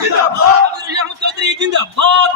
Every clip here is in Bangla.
আহমদ চৌধুরী জিন্দাবাদ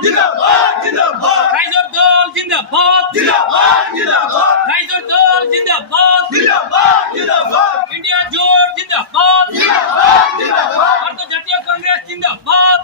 রাইজর দল জিন্দাবাদ রাইজর দল জিন্দাবাদ ইন্ডিয়া জোট জিন্দাবাদ ভারতীয় জাতীয় কংগ্রেস জিন্দাবাদ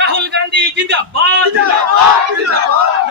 রাহুল গান্ধী জিন্দাবাদ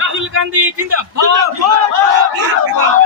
রাহুল গান্ধী জিন্দাবাদ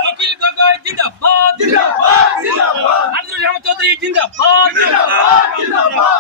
অখিল গগৈ জিন্দাবাদ আব্দুল রহমান চৌধুরী জিন্দাবাদ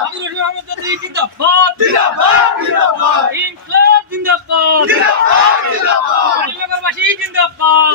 আব্দুল রহমান চৌধুরী জিন্দাবাদ ইনকলাব জিন্দাবাদ কালীনগরবাসী জিন্দাবাদ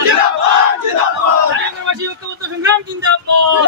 কালীনগরবাসী ঐক্যবদ্ধ সংগ্রাম জিন্দাবাদ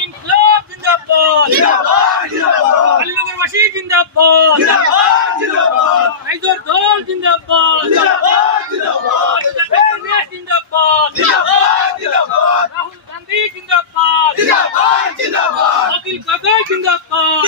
ইনকলাব জিন্দাবাদ কালীনগরবাসী জিন্দাবাদ রাইজর দল জিন্দাবাদ কংগ্রেস জিন্দাবাদ রাহুল গান্ধী জিন্দাবাদ অখিল গগৈ জিন্দাবাদ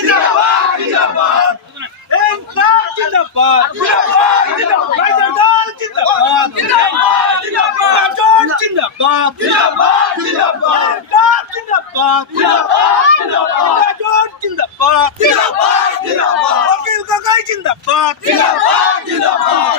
অখিল গগৈ জিন্দাবাদ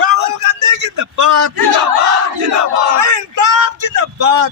রাহুল গান্ধী জিন্দাবাদ ইনকলাব জিন্দাবাদ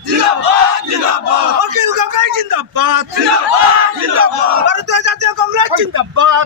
অখিল গগৈ জিন্দাবাদ ভারতীয় জাতীয় কংগ্রেস জিন্দাবাদ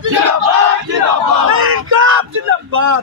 ইনকলাব জিন্দাবাদ।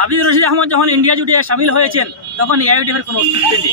হাফিজ রশিদ আহমদ যখন ইন্ডিয়া জুটে সামিল হয়েছেন তখন এআইইউডিএফের কোনো অস্তিত্ব নেই।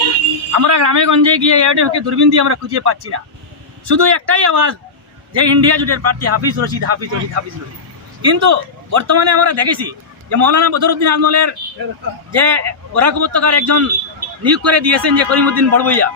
আমরা গ্রামে গঞ্জে গিয়ে এআইইউডিএফকে দূরবীন দিয়ে আমরা খুঁজে পাচ্ছি না, শুধু একটাই আওয়াজ যে ইন্ডিয়া জুটের প্রার্থী হাফিজ রশিদ হাফিজ রশিদ হাফিজ রশিদ। কিন্তু বর্তমানে আমরা দেখেছি যে মৌলানা বদরুদ্দিন আজমলের যে বরাক উপত্যকার একজন নিয়োগ করে দিয়েছেন যে করিমউদ্দিন বড়বইয়া,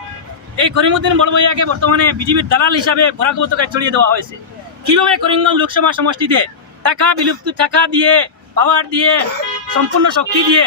এই করিমউদ্দিন বড়বইয়াকে বর্তমানে বিজেপির দালাল হিসাবে বরাক উপত্যকায় ছড়িয়ে দেওয়া হয়েছে। কীভাবে করিমগঞ্জ লোকসভা সমষ্টিতে টাকা দিয়ে পাওয়ার দিয়ে সম্পূর্ণ শক্তি দিয়ে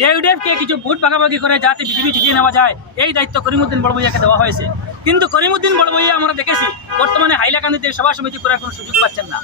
এআইইউডিএফকে কিছু ভোট ভাগাভাগি করে যাতে বিজেপি জিতিয়ে নেওয়া যায়, এই দায়িত্ব করিমউদ্দিন বড়বইয়াকে দেওয়া হয়েছে। কিন্তু করিমউদ্দিন বড়বইয়া আমরা দেখেছি বর্তমানে হাইলাকান্দিতে সভা সমিতি করার কোনো সুযোগ পাচ্ছেন না।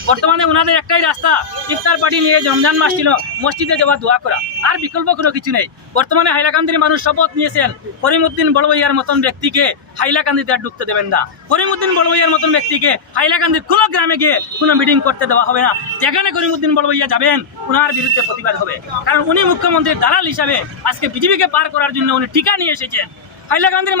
বর্তমানে ওনাদের একটাই রাস্তা, ইফতার পার্টি নিয়ে রমজান মাস ছিল মসজিদে যাওয়া দোয়া করা, আর বিকল্প কোনো কিছু নেই। বর্তমানে হাইলাকান্দির মানুষ শপথ নিয়েছেন করিমউদ্দিন বড়বইয়ার মতন ব্যক্তিকে হাইলাকান্দিতে আর ঢুকতে দেবেন না। করিমউদ্দিন বড়বইয়ার মতন ব্যক্তিকে হাইলাকান্দির কোনো গ্রামে গিয়ে কোনো মিটিং করতে দেওয়া হবে না। যেখানে করিমউদ্দিন বড়বইয়া যাবেন ওনার বিরুদ্ধে প্রতিবাদ হবে, কারণ উনি মুখ্যমন্ত্রীর দালাল হিসাবে আজকে বিজেপিকে পার করার জন্য উনি টিকা নিয়ে এসেছেন। হাইলাকান্দির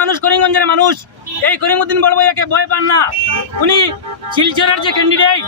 মানুষ, করিমগঞ্জের মানুষ এই করিমউদ্দিন বড়বইয়াকে ভয় পান না। উনি শিলচরের যে ক্যান্ডিডেট,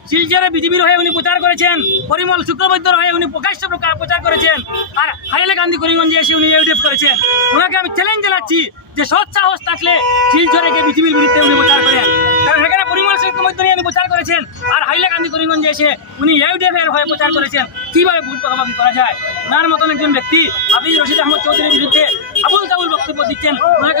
শিলচরে বিজেপির হয়ে উনি প্রচার করেছেন, পরিমল শুক্রবৈদ্যর হয়ে উনি প্রকাশ্য প্রচার করেছেন, আর হাইলাকান্দি করিমগঞ্জে এসে উনি এআইইউডিএফ করেছেন। ওনাকে আমি চ্যালেঞ্জ জানাচ্ছি যে সৎ সাহস থাকলে শিলচরে গিয়ে বিজেপির বিরুদ্ধে উনি প্রচার করেন, কারণ সেখানে পরিমল শুক্রবৈদ্য নিয়ে উনি প্রচার করেছেন, আর হাইলাকান্দি করিমগঞ্জে এসে উনি এআইইউডিএফ এর হয়ে প্রচার করেছেন। কীভাবে ভোট ভাগাভাগি করা যায়? ওনার মতন একজন ব্যক্তি হাফিজ রশিদ আহমদ চৌধুরীর বিরুদ্ধে আবুল তাবুল বক্তব্য দিচ্ছেন। ওনাকে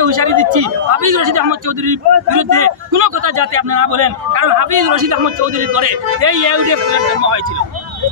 হুঁশিয়ারি দিচ্ছি, হাফিজ রশিদ আহমদ চৌধুরীর বিরুদ্ধে কোনো কথা যাতে আপনারা বলেন, কারণ হাফিজ রশিদ আহমদ চৌধুরীর করে এই এআইইউডিএফ দলের জন্ম হয়েছিল,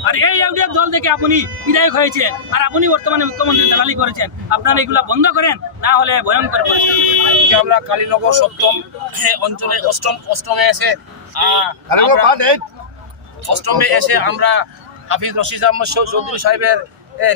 আর এই এআইইউডিএফ দল থেকে আপনি বিধায়ক হয়েছেন, আর আপনি বর্তমানে মুখ্যমন্ত্রী দালালি করেছেন। আপনারা এগুলা বন্ধ করেন, না হলে ভয়ঙ্কর পরিস্থিতি। আমরা কালীনগর সপ্তম অঞ্চলে অষ্টমে এসে আমরা হাফিজ রশিদ আহমদ চৌধুরী সাহেবের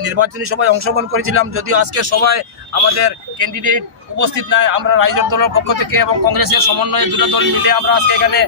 নির্বাচনী সভায় অংশগ্রহণ করেছিলাম। যদিও আজকের সভায় আমাদের ক্যান্ডিডেট উপস্থিত নাই, আমরা রাইজর দলের পক্ষ থেকে এবং কংগ্রেসের সমন্বয়ে দুটো দল মিলে আমরা আজকে এখানে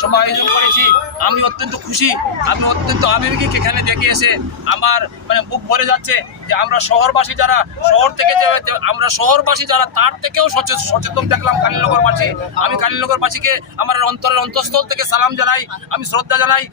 সভা আয়োজন করেছি। আমি অত্যন্ত খুশি, আমি অত্যন্ত আবেগিক এখানে দেখে এসে আমার বুক ভরে যাচ্ছে যে আমরা শহরবাসী যারা তার থেকেও সচেতন দেখলাম কালীনগরবাসী। আমি কালীনগরবাসীকে আমার অন্তরের অন্তঃস্থল থেকে সালাম জানাই, আমি শ্রদ্ধা জানাই।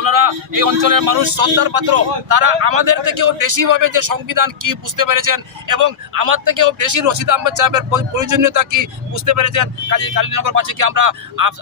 ওনারা এই অঞ্চলের মানুষ শ্রদ্ধার পাত্র, তারা আমাদের থেকেও বেশিভাবে যে সংবিধান কি বুঝতে পেরেছেন এবং আমার থেকেও বেশি রশিদ আহমদ সাহেবের প্রয়োজনীয়তা কি বুঝতে পেরেছেন। কাজে কালীনগরবাসীকে আমরা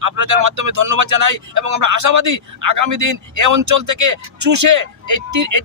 আপনাদের মাধ্যমে ধন্যবাদ জানাই এবং আমরা আশাবাদী আগামী দিন এই অঞ্চল থেকে চুষে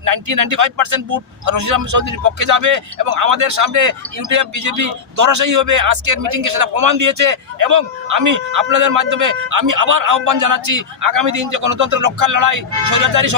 95% ভোট রশিদ আহমদ চৌধুরীর পক্ষে যাবে এবং আমাদের সামনে ইউডিএফ বিজেপি ধরাশায়ী হবে। আজকের মিটিংকে সেটা প্রমাণ দিয়েছে এবং আমি আপনাদের মাধ্যমে আমি আবার আহ্বান জানাচ্ছি, আগামী দিন যে গণতন্ত্র রক্ষার লড়াই, স্বৈরাচারী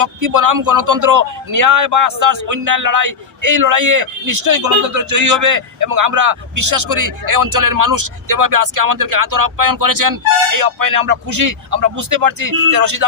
শক্তি বনাম গণতন্ত্র, ন্যায় বা আস্থার অন্যায়ের লড়াই, এই লড়াইয়ে নিশ্চয়ই গণতন্ত্র জয়ী হবে এবং আমরা বিশ্বাস করি এই অঞ্চলের মানুষ যেভাবে আজকে আমাদেরকে আদর আপ্যায়ন করেছেন, এই আপ্যায়নে আমরা খুশি। আমরা বুঝতে পারছি যে রশিদ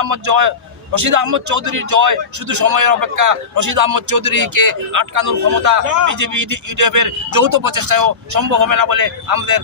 আহমদ চৌধুরীর জয় শুধু সময়ের অপেক্ষা। রশিদ আহমদ চৌধুরীকে আটকানোর ক্ষমতা বিজেপি ইউডিএফের যৌথ প্রচেষ্টায়ও সম্ভব হবে না বলে আমাদের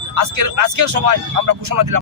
আজকের সভায় আমরা ঘোষণা দিলাম।